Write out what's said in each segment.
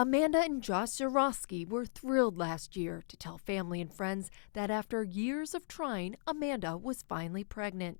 Amanda and Josh Zarowski were thrilled last year to tell family and friends that after years of trying, Amanda was finally pregnant.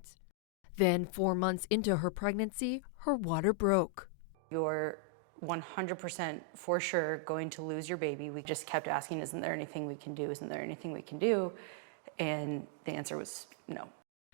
Then, 4 months into her pregnancy, her water broke. You're 100% for sure going to lose your baby. We just kept asking, isn't there anything we can do? Isn't there anything we can do? And the answer was no.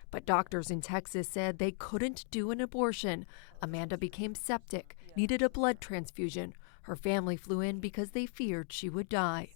But doctors in Texas said they couldn't do an abortion. Amanda became septic, needed a blood transfusion. Her family flew in because they feared she would die.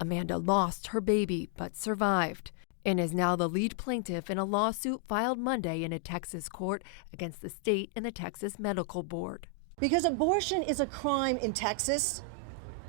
Amanda lost her baby but survived and is now the lead plaintiff in a lawsuit filed Monday in a Texas court against the state and the Texas Medical Board. Because abortion is a crime in Texas,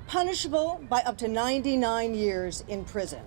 punishable by up to 99 years in prison.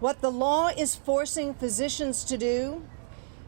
What the law is forcing physicians to do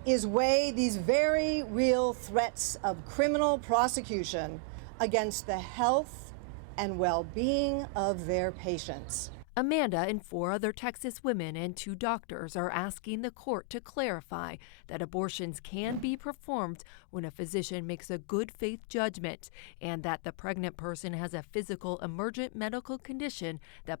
is weigh these very real threats of criminal prosecution against the health and well-being of their patients. Amanda and 4 other Texas women and 2 doctors are asking the court to clarify that abortions can be performed when a physician makes a good faith judgment and that the pregnant person has a physical emergent medical condition that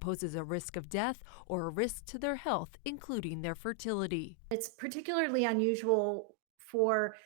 poses a risk of death or a risk to their health, including their fertility. It's particularly unusual for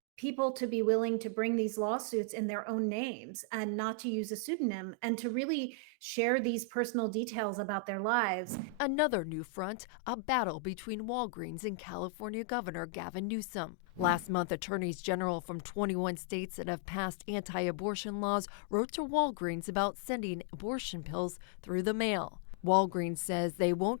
people to be willing to bring these lawsuits in their own names and not to use a pseudonym and to really share these personal details about their lives. Another new front, a battle between Walgreens and California Governor Gavin Newsom. Last month, attorneys general from 21 states that have passed anti-abortion laws wrote to Walgreens about sending abortion pills through the mail. Walgreens says they won't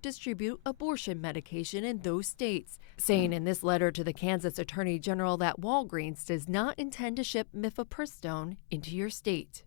distribute abortion medication in those states, saying in this letter to the Kansas Attorney General that Walgreens does not intend to ship mifepristone into your state.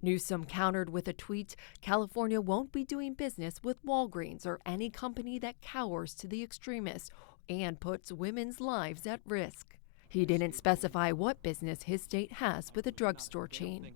Newsom countered with a tweet, California won't be doing business with Walgreens or any company that cowers to the extremists and puts women's lives at risk. He didn't specify what business his state has with a drugstore chain.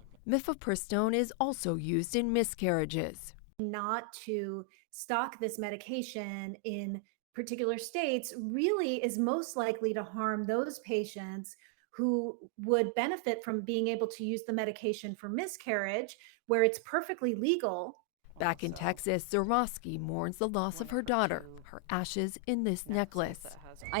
Mifepristone is also used in miscarriages. Not to stock this medication in particular states really is most likely to harm those patients who would benefit from being able to use the medication for miscarriage, where it's perfectly legal. Back in Texas, Zarowski mourns the loss of her daughter, her ashes in this necklace. I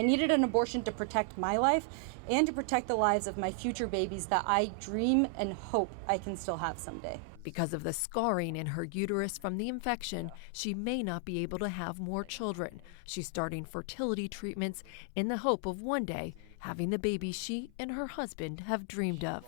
needed an abortion to protect my life and to protect the lives of my future babies that I dream and hope I can still have someday. Because of the scarring in her uterus from the infection, she may not be able to have more children. She's starting fertility treatments in the hope of one day having the baby she and her husband have dreamed of.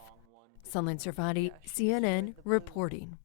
Sunlen Servati, CNN, reporting.